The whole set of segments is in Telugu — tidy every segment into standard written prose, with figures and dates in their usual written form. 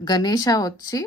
గణేష వచ్చి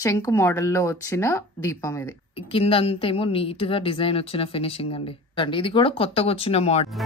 శంకు మోడల్లో వచ్చిన దీపం ఇది. కింద అంతేమో నీట్ గా డిజైన్ వచ్చిన ఫినిషింగ్ అండి. ఇది కూడా కొత్తగా వచ్చిన మోడల్.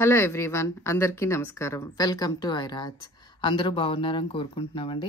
హలో ఎవ్రీవన్, అందరికీ నమస్కారం. Welcome to Iraj. అందరూ బాగున్నారని కోరుకుంటున్నామండి.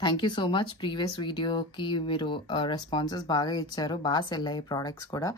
Thank you so much. Previous వీడియోకి మీరు రెస్పాన్సెస్ బాగా ఇచ్చారు, బాగా సెల్ అయ్యే ప్రోడక్ట్స్ కూడా.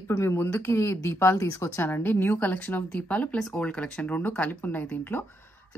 ఇప్పుడు మీ ముందుకి దీపాలు తీసుకొచ్చానండి. న్యూ కలెక్షన్ ఆఫ్ దీపాలు ప్లస్ ఓల్డ్ కలెక్షన్ రెండు కలిపి ఉన్నాయి దీంట్లో.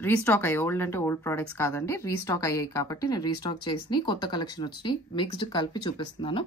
రీస్టాక్ అయ్యాయి. ఓల్డ్ అంటే ఓల్డ్ ప్రోడక్ట్స్ కాదండి, రీస్టాక్ అయ్యాయి కాబట్టి నేను రీస్టాక్ చేసి కొత్త కలెక్షన్ వచ్చి మిక్స్డ్ కలిపి చూపిస్తున్నాను.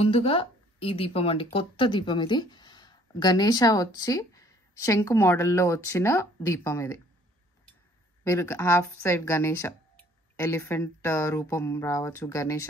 ముందుగా ఈ దీపం అండి, కొత్త దీపం ఇది. గణేష వచ్చి శంకు మోడల్లో వచ్చిన దీపం ఇది. మీరు హాఫ్ సైడ్ గణేష ఎలిఫెంట్ రూపం రావచ్చు. గణేష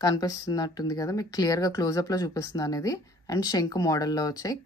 కనిపిస్తున్నట్టుంది కదా మీకు, క్లియర్గా క్లోజప్లో చూపిస్తున్నాను ఇది. అండ్ శంకు మోడల్లో వచ్చాయి.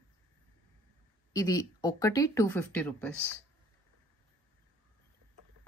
ఇది ఒకటి 250 rupees.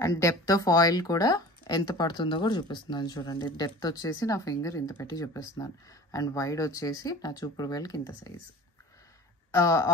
And depth of oil కూడా ఎంత పడుతుందో కూడా చూపిస్తున్నాను చూడండి. డెప్త్ వచ్చేసి నా ఫింగర్ ఇంత పెట్టి చూపిస్తున్నాను. అండ్ వైడ్ వచ్చేసి నా చూపుడు వేలకి ఇంత సైజు.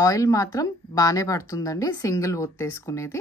ఆయిల్ మాత్రం బాగానే పడుతుందండి. సింగిల్ ఒత్తేసుకునేది.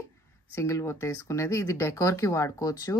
ఇది డెకోర్కి వాడుకోవచ్చు,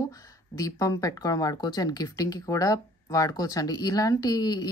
దీపం పెట్టుకోవడం వాడుకోవచ్చు, అండ్ గిఫ్టింగ్కి కూడా వాడుకోవచ్చు అండి.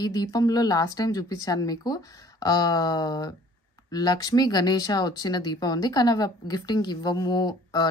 ఈ దీపంలో లాస్ట్ టైం చూపించాను మీకు. లక్ష్మీ గణేష వచ్చిన దీపం ఉంది, కానీ అవి గిఫ్టింగ్ ఇవ్వము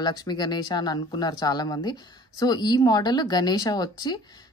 లక్ష్మీ గణేష అని అనుకున్నారు చాలా మంది. సో ఈ మోడల్ గణేష వచ్చి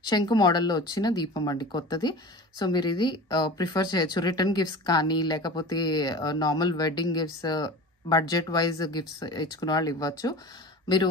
శంకు మోడల్లో వచ్చిన దీపం అండి, కొత్తది. సో మీరు ఇది ప్రిఫర్ చేయొచ్చు. రిటర్న్ గిఫ్ట్స్ కానీ లేకపోతే normal wedding gifts, budget wise gifts ఇచ్చుకునే వాళ్ళు ఇవ్వచ్చు. మీరు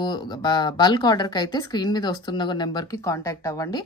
బల్క్ ఆర్డర్కి అయితే స్క్రీన్ మీద వస్తున్న నెంబర్కి కాంటాక్ట్ అవ్వండి.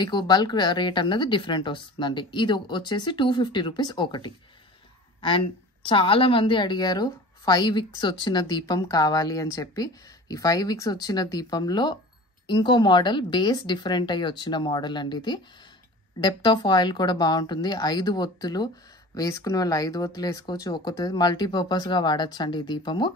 మీకు బల్క్ రేట్ అన్నది డిఫరెంట్ వస్తుందండి. ఇది వచ్చేసి 250 రూపీస్ ఒకటి. అండ్ చాలా మంది అడిగారు 5 wicks వచ్చిన దీపం కావాలి అని చెప్పి. ఈ 5 wicks వచ్చిన దీపంలో ఇంకో మోడల్, బేస్ డిఫరెంట్ అయ్యి వచ్చిన మోడల్ అండి ఇది. డెప్త్ ఆఫ్ ఆయిల్ కూడా బాగుంటుంది. 5 ఒత్తులు వేసుకునే వాళ్ళు 5 ఒత్తులు వేసుకోవచ్చు. ఒక్కొక్క మల్టీపర్పస్గా వాడచ్చు అండి ఈ దీపము.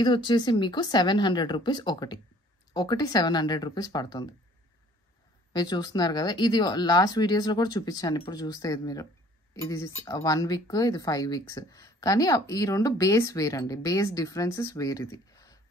ఇది వచ్చేసి మీకు 700 రూపీస్ ఒకటి 700 రూపీస్ పడుతుంది. మీరు చూస్తున్నారు కదా, ఇది లాస్ట్ వీడియోస్లో కూడా చూపించాను. ఇప్పుడు చూస్తే ఇది మీరు, ఇది 1 week, ఇది 5 weeks. కానీ ఈ రెండు బేస్ వేర్ అండి, బేస్ డిఫరెన్సెస్ వేర్.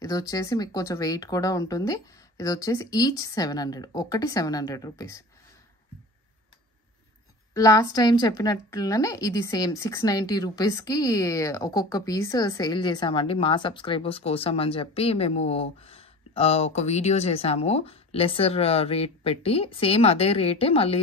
ఇది వచ్చేసి మీకు కొంచెం వెయిట్ కూడా ఉంటుంది. ఇది వచ్చేసి ఈచ్ 700, ఒకటి 700 రూపీస్. లాస్ట్ టైం చెప్పినట్లుగానే ఇది సేమ్ 690 రూపీస్కి ఒక్కొక్క పీస్ సేల్ చేసామండి మా సబ్స్క్రైబర్స్ కోసం అని చెప్పి. మేము ఒక వీడియో చేసాము లెసర్ రేట్ పెట్టి. సేమ్ అదే రేటే మళ్ళీ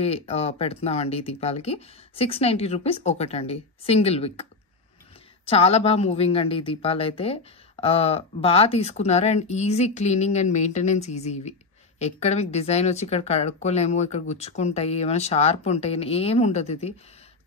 పెడుతున్నామండి దీపాలకి. 690 రూపీస్ ఒకటండి, సింగిల్ విక్. చాలా బాగా మూవింగ్ అండి ఈ దీపాలు అయితే. బాగా తీసుకున్నారు. And easy cleaning and maintenance easy. ఇవి ఎక్కడ మీకు డిజైన్ వచ్చి ఇక్కడ కడుక్కోలేము, ఇక్కడ గుచ్చుకుంటాయి, ఏమైనా షార్ప్ ఉంటాయి, ఏమి ఉండదు. ఇది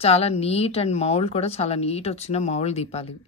చాలా నీట్ అండ్ మౌల్డ్ కూడా చాలా నీట్ వచ్చిన మౌల్డ్ దీపాలు ఇవి.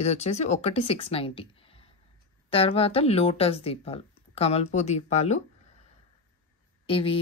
ఇది వచ్చేసి ఒకటి 690. తర్వాత లోటస్ దీపాలు, కమల్పూ దీపాలు. ఇవి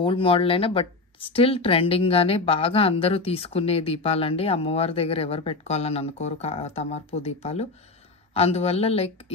ఓల్డ్ మోడల్ అయినా బట్ స్టిల్ ట్రెండింగ్గానే బాగా అందరూ తీసుకునే దీపాలండి. అమ్మవారి దగ్గర ఎవరు పెట్టుకోవాలని అనుకోరు తమర్పూ దీపాలు. అందువల్ల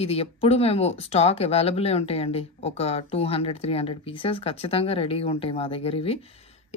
ఇది ఎప్పుడు మేము స్టాక్ అవైలబుల్ ఉంటాయండి. ఒక 200-300 పీసెస్ ఖచ్చితంగా రెడీగా ఉంటాయి మా దగ్గర.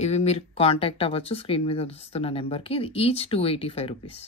ఇవి మీరు కాంటాక్ట్ అవ్వచ్చు స్క్రీన్ మీద వస్తున్న నెంబర్కి. ఇది ఈచ్ 285 రూపీస్,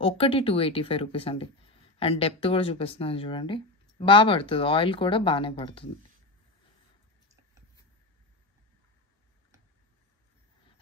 ఒకటి 285 రూపీస్ అండి. అండ్ డెప్త్ కూడా చూపిస్తున్నాను చూడండి, బాగా పడుతుంది. ఆయిల్ కూడా బాగానే పడుతుంది.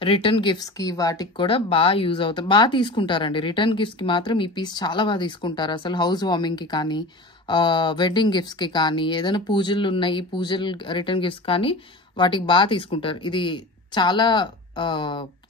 రిటర్న్ గిఫ్ట్స్కి వాటికి కూడా బాగా యూజ్ అవుతుంది, బాగా తీసుకుంటారండి. రిటర్న్ గిఫ్ట్స్కి మాత్రం ఈ పీస్ చాలా బాగా తీసుకుంటారు. అసలు హౌస్ వార్మింగ్కి కానీ, వెడ్డింగ్ గిఫ్ట్స్కి కానీ, ఏదైనా పూజలు ఉన్నాయి పూజలు రిటర్న్ గిఫ్ట్స్ కానీ వాటికి బాగా తీసుకుంటారు. ఇది చాలా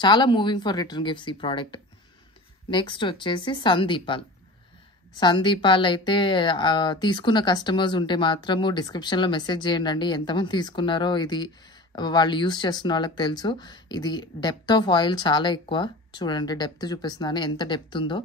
చాలా మూవింగ్ ఫర్ రిటర్న్ గిఫ్ట్స్ ఈ ప్రోడక్ట్. నెక్స్ట్ వచ్చేసి సందీపాలు అయితే తీసుకున్న కస్టమర్స్ ఉంటే మాత్రము డిస్క్రిప్షన్లో మెసేజ్ చేయండి అండి, ఎంతమంది తీసుకున్నారో. ఇది వాళ్ళు యూస్ చేస్తున్న వాళ్ళకి తెలుసు. ఇది డెప్త్ ఆఫ్ ఆయిల్ చాలా ఎక్కువ. చూడండి డెప్త్ చూపిస్తున్నాను ఎంత డెప్త్ ఉందో.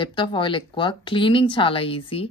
డెప్త్ ఆఫ్ ఆయిల్ ఎక్కువ, క్లీనింగ్ చాలా ఈజీ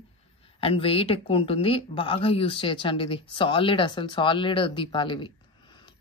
అండ్ వెయిట్ ఎక్కువ ఉంటుంది. బాగా యూస్ చేయొచ్చు అండి. ఇది సాలిడ్, అసలు సాలిడ్ దీపాలు ఇవి.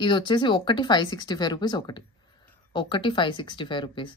ఇది వచ్చేసి ఒకటి 565 రూపీస్, ఒకటి 565 రూపీస్.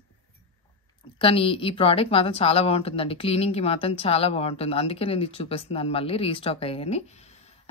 కానీ ఈ ప్రోడక్ట్ మాత్రం చాలా బాగుంటుందండి. క్లీనింగ్కి మాత్రం చాలా బాగుంటుంది. అందుకే నేను ఇది చూపిస్తున్నాను, మళ్ళీ రీస్టాక్ అయ్యాయని.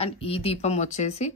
అండ్ ఈ దీపం వచ్చేసి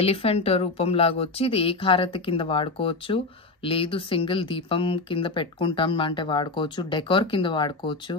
ఎలిఫెంట్ రూపం లాగా వచ్చి ఇది ఏకహారతి కింద వాడుకోవచ్చు, లేదు సింగిల్ దీపం కింద పెట్టుకుంటాం అంటే వాడుకోవచ్చు, డెకోర్ కింద వాడుకోవచ్చు.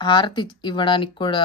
హారతి ఇవ్వడానికి కూడా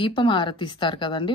దీపం హారతి ఇస్తారు కదండి,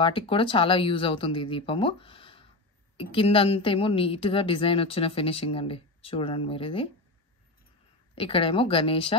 వాటికి కూడా చాలా యూజ్ అవుతుంది ఈ దీపము. కింద అంతేమో నీట్గా డిజైన్ వచ్చిన ఫినిషింగ్ అండి, చూడండి మీరు. ఇది ఇక్కడేమో గణేష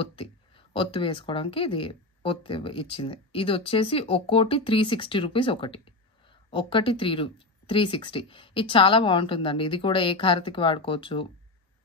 ఒత్తి వేసుకోవడానికి ఇది ఒత్తి ఇచ్చింది. ఇది వచ్చేసి ఒక్కోటి 360 రూపీస్, ఒకటి 360. ఇది చాలా బాగుంటుందండి. ఇది కూడా ఏ హారతికి వాడుకోవచ్చు,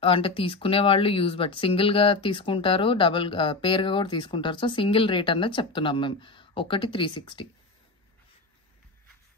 అంటే తీసుకునే వాళ్ళు యూజ్ బట్ సింగిల్గా తీసుకుంటారు, డబుల్ పేరుగా కూడా తీసుకుంటారు. సో సింగిల్ రేట్ అన్నది చెప్తున్నాం మేము, ఒకటి 360.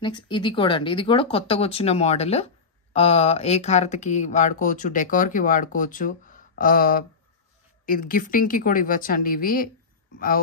నెక్స్ట్ ఇది కూడా అండి, ఇది కూడా కొత్తగా వచ్చిన మోడల్. ఏకహారతికి వాడుకోవచ్చు, డెకోర్కి వాడుకోవచ్చు, ఇది గిఫ్టింగ్కి కూడా ఇవ్వచ్చు అండి. ఇవి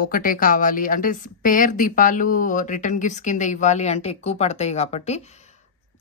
ఒకటే కావాలి అంటే పేర్ దీపాలు రిటర్న్ గిఫ్ట్స్ కింద ఇవ్వాలి అంటే ఎక్కువ పడతాయి కాబట్టి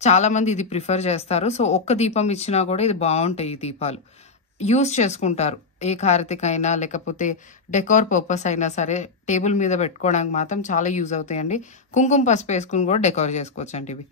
చాలామంది ఇది ప్రిఫర్ చేస్తారు. సో ఒక్క దీపం ఇచ్చినా కూడా ఇది బాగుంటాయి. ఈ దీపాలు యూజ్ చేసుకుంటారు, ఏకహారతికైనా లేకపోతే డెకోర్ పర్పస్ అయినా సరే, టేబుల్ మీద పెట్టుకోవడానికి మాత్రం చాలా యూజ్ అవుతాయండి. కుంకుమ పసుపు వేసుకుని కూడా డెకోర్ చేసుకోవచ్చు అండి ఇవి.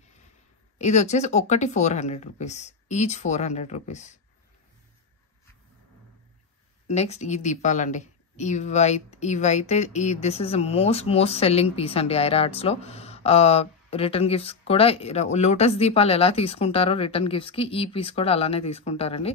ఇది వచ్చేసి ఒకటి 400 రూపీస్, ఈచ్ 400 రూపీస్. నెక్స్ట్ ఈ దీపాలండి, ఇవైతే this is most selling piece అండి ఐరా ఆర్ట్స్లో. రిటర్న్ గిఫ్ట్స్ కూడా లోటస్ దీపాలు ఎలా తీసుకుంటారో రిటర్న్ గిఫ్ట్స్కి ఈ పీస్ కూడా అలానే తీసుకుంటారండి.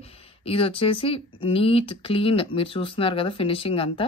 ఇది వచ్చేసి నీట్ క్లీన్, మీరు చూస్తున్నారు కదా ఫినిషింగ్ అంతా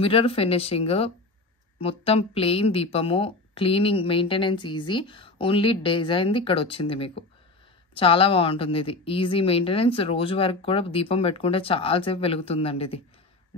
మిర్రర్ ఫినిషింగ్, మొత్తం ప్లెయిన్ దీపము, క్లీనింగ్ మెయింటెనెన్స్ ఈజీ, ఓన్లీ డిజైన్ది ఇక్కడ వచ్చింది మీకు. చాలా బాగుంటుంది ఇది, ఈజీ మెయింటెనెన్స్, రోజు వరకు కూడా దీపం పెట్టుకుంటే చాలాసేపు వెలుగుతుందండి. ఇది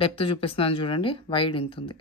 డెప్త్ చూపిస్తున్నాను చూడండి, వైడ్ ఎంత ఉంది.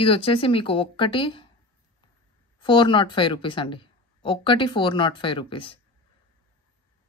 ఇది వచ్చేసి మీకు ఒక్కటి 405 రూపీస్ అండి, ఒక్కటి 405 రూపీస్.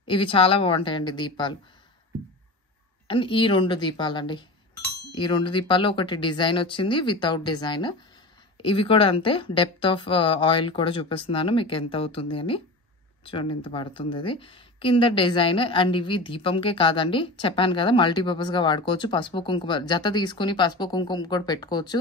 ఇవి చాలా బాగుంటాయండి దీపాలు. అండ్ ఈ రెండు దీపాలండి, ఈ రెండు దీపాల్లో ఒకటి డిజైన్ వచ్చింది, వితౌట్ డిజైన్. ఇవి కూడా అంతే, డెప్త్ ఆఫ్ ఆయిల్ కూడా చూపిస్తున్నాను మీకు ఎంత అవుతుంది అని. చూడండి ఎంత పడుతుంది ఇది, కింద డిజైన్. అండ్ ఇవి దీపంకే కాదండి, చెప్పాను కదా మల్టీపర్పస్గా వాడుకోవచ్చు. పసుపు కుంకుమ జత తీసుకుని పసుపు కుంకుమ కూడా పెట్టుకోవచ్చు,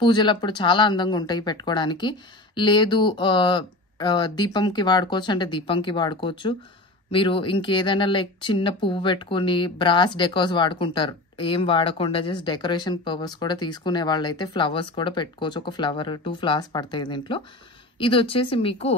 పూజలప్పుడు చాలా అందంగా ఉంటాయి పెట్టుకోవడానికి. లేదు దీపంకి వాడుకోవచ్చు అంటే దీపంకి వాడుకోవచ్చు. మీరు ఇంకేదైనా లైక్ చిన్న పువ్వు పెట్టుకుని బ్రాస్ డెకోర్స్ వాడుకుంటారు, ఏం వాడకుండా జస్ట్ డెకరేషన్ పర్పస్ కూడా తీసుకునే వాళ్ళైతే ఫ్లవర్స్ కూడా పెట్టుకోవచ్చు. ఒక ఫ్లవర్ 2 ఫ్లవర్స్ పడతాయి దీంట్లో. ఇది వచ్చేసి మీకు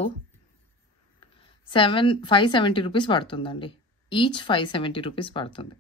570 రూపీస్ పడుతుందండి, ఈచ్ 570 రూపీస్ పడుతుంది.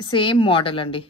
సేమ్ మోడల్ అండి,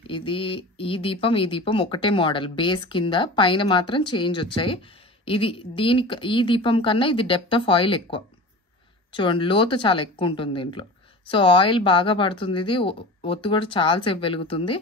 ఈ దీపం ఒకటే మోడల్, బేస్ కింద పైన మాత్రం చేంజ్ వచ్చాయి. ఈ దీపం కన్నా ఇది డెప్త్ ఆఫ్ ఆయిల్ ఎక్కువ, చూడండి లోతు చాలా ఎక్కువ ఉంటుంది దీంట్లో. సో ఆయిల్ బాగా పడుతుంది, ఇది ఒత్తు కూడా చాలాసేపు వెలుగుతుంది.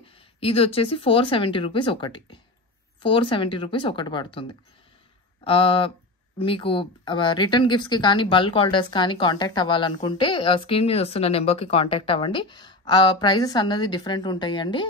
ఇది వచ్చేసి 470 రూపీస్ ఒకటి, 470 రూపీస్ ఒకటి పడుతుంది. మీకు రిటర్న్ గిఫ్ట్స్కి కానీ బల్క్ ఆర్డర్స్ కానీ కాంటాక్ట్ అవ్వాలనుకుంటే స్క్రీన్ మీద వస్తున్న నెంబర్కి కాంటాక్ట్ అవ్వండి. ప్రైజెస్ అన్నది డిఫరెంట్ ఉంటాయండి.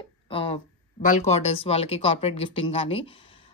బల్క్ ఆర్డర్స్ వాళ్ళకి, కార్పొరేట్ గిఫ్టింగ్ కానీ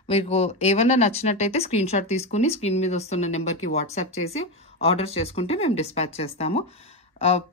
మీకు ఏమైనా నచ్చినట్టయితే స్క్రీన్ షాట్ తీసుకుని స్క్రీన్ మీద వస్తున్న నెంబర్కి వాట్సాప్ చేసి ఆర్డర్ చేసుకుంటే మేము డిస్పాచ్ చేస్తాము.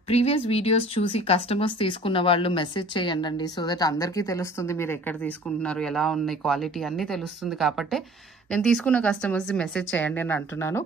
ప్రీవియస్ వీడియోస్ చూసి కస్టమర్స్ తీసుకున్న వాళ్ళు మెసేజ్ చేయండి, సో దట్ అందరికీ తెలుస్తుంది మీరు ఎక్కడ తీసుకుంటున్నారు, ఎలా ఉన్నాయి క్వాలిటీ అన్నీ తెలుస్తుంది. కాబట్టి నేను తీసుకున్న కస్టమర్స్ది మెసేజ్ చేయండి అని అంటున్నాను.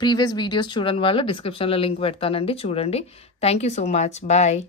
ప్రీవియస్ వీడియోస్ చూడని వాళ్ళు డిస్క్రిప్షన్లో లింక్ పెడతానండి, చూడండి. Thank you so much, bye.